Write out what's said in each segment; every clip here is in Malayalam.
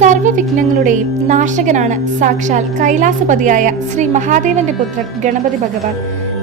സർവ്വവിഘ്നങ്ങളുടെയും നാശകനാണ് സാക്ഷാൽ കൈലാസപതിയായ ശ്രീ മഹാദേവന്റെ പുത്രൻ ഗണപതി ഭഗവാൻ.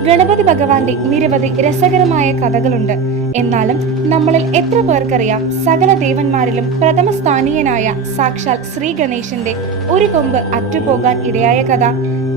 ഗണപതി ഭഗവാന്റെ നിരവധി രസകരമായ കഥകളുണ്ട്. എന്നാലും നമ്മളിൽ എത്ര പേർക്കറിയാം സകല ദേവന്മാരിലും പ്രഥമ സ്ഥാനീയനായ സാക്ഷാൽ ശ്രീ ഗണേശന്റെ ഒരു കൊമ്പ് അറ്റുപോകാൻ ഇടയായ കഥ,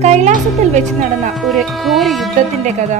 കൈലാസത്തിൽ വെച്ച് നടന്ന ഒരു ഘോര യുദ്ധത്തിന്റെ കഥ.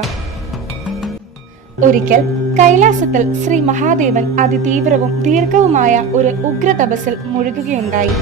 ഒരിക്കൽ കൈലാസത്തിൽ ശ്രീ മഹാദേവൻ അതിതീവ്രവും ദീർഘവുമായ ഒരു ഉഗ്ര തപസ്സിൽ മുഴുകുകയുണ്ടായി.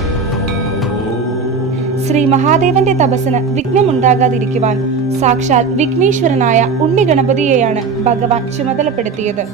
ശ്രീ മഹാദേവന്റെ തപസ്സിന് വിഘ്നമുണ്ടാകാതിരിക്കുവാൻ സാക്ഷാൽ വിഘ്നേശ്വരനായ ഉണ്ണി ഗണപതിയെയാണ് ഭഗവാൻ ചുമതലപ്പെടുത്തിയത്.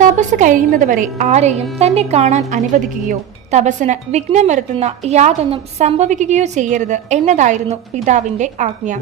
തപസ് കഴിയുന്നതുവരെ ആരെയും തന്നെ കാണാൻ അനുവദിക്കുകയോ തപസ്സിന് വിഘ്നം വരുത്തുന്ന യാതൊന്നും സംഭവിക്കുകയോ ചെയ്യരുത് എന്നതായിരുന്നു പിതാവിന്റെ ആജ്ഞ.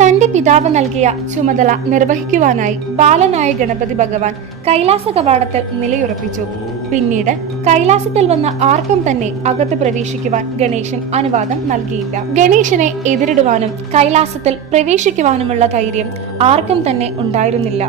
തന്റെ പിതാവ് നൽകിയ ചുമതല നിർവഹിക്കുവാനായി ബാലനായ ഗണപതി ഭഗവാൻ കൈലാസ കവാടത്തിൽ നിലയുറപ്പിച്ചു. പിന്നീട് കൈലാസത്തിൽ വന്ന ആർക്കും തന്നെ അകത്ത് പ്രവേശിക്കുവാൻ ഗണേശൻ അനുവാദം നൽകിയില്ല. ഗണേശനെ എതിരിടുവാനും കൈലാസത്തിൽ പ്രവേശിക്കുവാനുമുള്ള ധൈര്യം ആർക്കും തന്നെ ഉണ്ടായിരുന്നില്ല.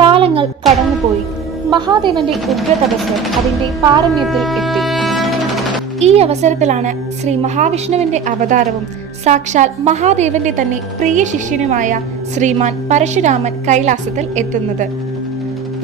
കാലങ്ങൾ കടന്നുപോയി. മഹാദേവന്റെ ഉഗ്ര തപസ് അതിന്റെ പാരമ്യത്തിൽ എത്തി. ഈ അവസരത്തിലാണ് ശ്രീ മഹാവിഷ്ണുവിന്റെ അവതാരവും സാക്ഷാൽ മഹാദേവന്റെ തന്നെ പ്രിയ ശിഷ്യനുമായ ശ്രീമാൻ പരശുരാമൻ കൈലാസത്തിൽ എത്തുന്നത്.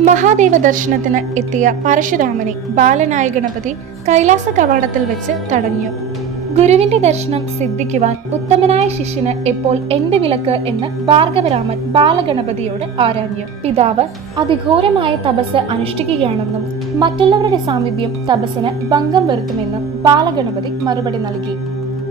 മഹാദേവ ദർശനത്തിന് എത്തിയ പരശുരാമനെ ബാലനായ ഗണപതി കൈലാസ കവാടത്തിൽ വെച്ച് തടഞ്ഞു. ഗുരുവിന്റെ ദർശനം സിദ്ധിക്കുവാൻ ഉത്തമനായ ശിഷ്യന് എപ്പോൾ എന്ത് വിലക്ക് എന്ന് ഭാർഗവരാമൻ ബാലഗണപതിയോട് ആരാഞ്ഞു. പിതാവ് അതിഘോരമായ തപസ് അനുഷ്ഠിക്കുകയാണെന്നും മറ്റുള്ളവരുടെ സാമീപ്യം തപസ്സിന് ഭംഗം വരുത്തുമെന്നും ബാലഗണപതി മറുപടി നൽകി.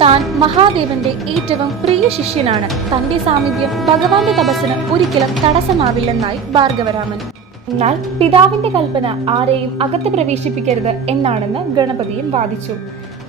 താൻ മഹാദേവന്റെ ഏറ്റവും പ്രിയ ശിഷ്യനാണ്, തന്റെ സാമീപ്യം ഭഗവാന്റെ തപസ്സിന് ഒരിക്കലും തടസ്സമാവില്ലെന്നായി ഭാർഗവരാമൻ. എന്നാൽ പിതാവിന്റെ കൽപ്പന ആരെയും അകത്ത് പ്രവേശിപ്പിക്കരുത് എന്നാണെന്ന് ഗണപതിയും വാദിച്ചു.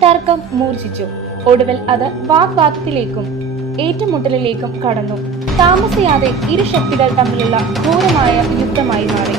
തർക്കം മൂർച്ഛിച്ചു. ഒടുവിൽ അത് വാഗ്വാദത്തിലേക്കും ഏറ്റുമുട്ടലിലേക്കും കടന്നു. താമസിയാതെ ഇരു ശക്തികൾ തമ്മിലുള്ള ഘോരമായ യുദ്ധമായി മാറി.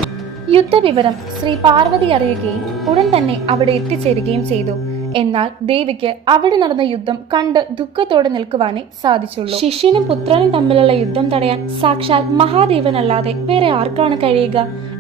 യുദ്ധവിവരം ശ്രീ പാർവതി അറിയുകയും ഉടൻ തന്നെ അവിടെ എത്തിച്ചേരുകയും ചെയ്തു. എന്നാൽ ദേവിക്ക് അവിടെ നടന്ന യുദ്ധം കണ്ട് ദുഃഖത്തോടെ നിൽക്കുവാനേ സാധിച്ചുള്ളൂ. ശിഷ്യനും പുത്രനും തമ്മിലുള്ള യുദ്ധം തടയാൻ സാക്ഷാൽ മഹാദേവനല്ലാതെ വേറെ ആർക്കാണ് കഴിയുക?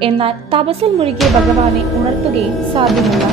എന്നാൽ തപസ്സിൽ മുഴുകിയ ഭഗവാനെ ഉണർത്തുകയും സാധ്യമല്ല.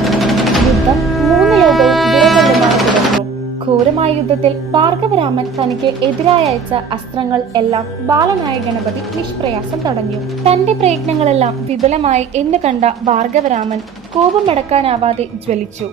യുദ്ധം 3 ലോകവും വിറകൊള്ളുമായി തുടർന്നു. ഘോരമായ യുദ്ധത്തിൽ ഭാർഗവരാമൻ തനിക്ക് എതിരായി അയച്ച അസ്ത്രങ്ങൾ എല്ലാം ബാലനായ ഗണപതി നിഷ്പ്രയാസം തടഞ്ഞു. തന്റെ പ്രയത്നങ്ങളെല്ലാം വിഫലമായി എന്ന് കണ്ട ഭാർഗവരാമൻ കോപം അടക്കാനാവാതെ ജ്വലിച്ചു.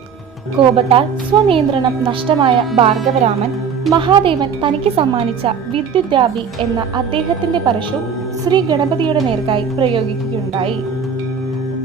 കോപത്താൽ സ്വനിയന്ത്രണം നഷ്ടമായ ഭാർഗവരാമൻ മഹാദേവൻ തനിക്ക് സമ്മാനിച്ച വിദ്യുദ്യാപി എന്ന അദ്ദേഹത്തിന്റെ പരശു ശ്രീ ഗണപതിയുടെ നേർക്കായി പ്രയോഗിക്കുകയുണ്ടായി.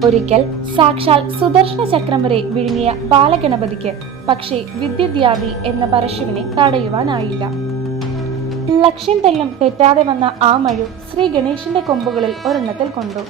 ഒരിക്കൽ സാക്ഷാൽ സുദർശന ചക്രം വരെ വിഴുങ്ങിയ ബാലഗണപതിക്ക് പക്ഷേ വിദ്യുദ്യാപി എന്ന പരശുവിനെ തടയുവാനായില്ല. ലക്ഷ്യം തെല്ലും തെറ്റാതെ വന്ന ആ മഴു ശ്രീ ഗണേശന്റെ കൊമ്പുകളിൽ ഒരെണ്ണത്തിൽ കൊണ്ടു.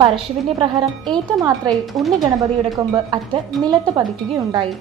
പരശുവിന്റെ പ്രഹരം ഏറ്റ മാത്രയിൽ ഉണ്ണി ഗണപതിയുടെ കൊമ്പ് അറ്റ് നിലത്ത് പതിക്കുകയുണ്ടായി.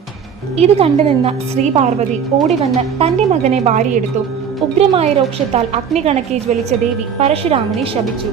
ഇത് കണ്ടുനിന്ന ശ്രീ പാർവതി ഓടിവന്ന് തന്റെ മകനെ വാരിയെടുത്തു. ഉഗ്രമായ രോക്ഷത്താൽ അഗ്നികണക്കെ ജ്വലിച്ച ദേവി പരശുരാമനെ ശപിച്ചു.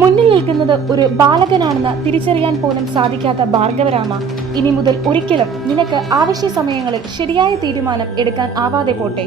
മുന്നിൽ നിൽക്കുന്നത് ഒരു ബാലകനാണെന്ന് തിരിച്ചറിയാൻ പോലും സാധിക്കാത്ത ഭാർഗവരാമ, ഇനി മുതൽ ഒരിക്കലും നിനക്ക് ആവശ്യ സമയങ്ങളിൽ ശരിയായ തീരുമാനം എടുക്കാൻ ആവാതെ പോട്ടെ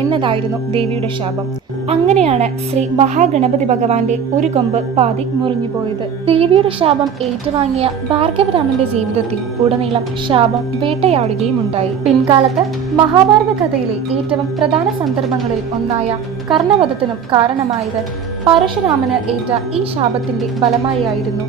എന്നതായിരുന്നു ദേവിയുടെ ശാപം. അങ്ങനെയാണ് ശ്രീ മഹാഗണപതി ഭഗവാന്റെ ഒരു കൊമ്പ് പാതി മുറിഞ്ഞുപോയത്. ദേവിയുടെ ശാപം ഏറ്റുവാങ്ങിയ ഭാർഗവരാമന്റെ ജീവിതത്തിൽ ഉടനീളം ശാപം വേട്ടയാടുകയും ഉണ്ടായി. പിൻകാലത്ത് മഹാഭാരത കഥയിലെ ഏറ്റവും പ്രധാന സന്ദർഭങ്ങളിൽ ഒന്നായ കർണവധത്തിനും കാരണമായത് പരശുരാമന് ഏറ്റ ഈ ശാപത്തിന്റെ ഫലമായിരുന്നു.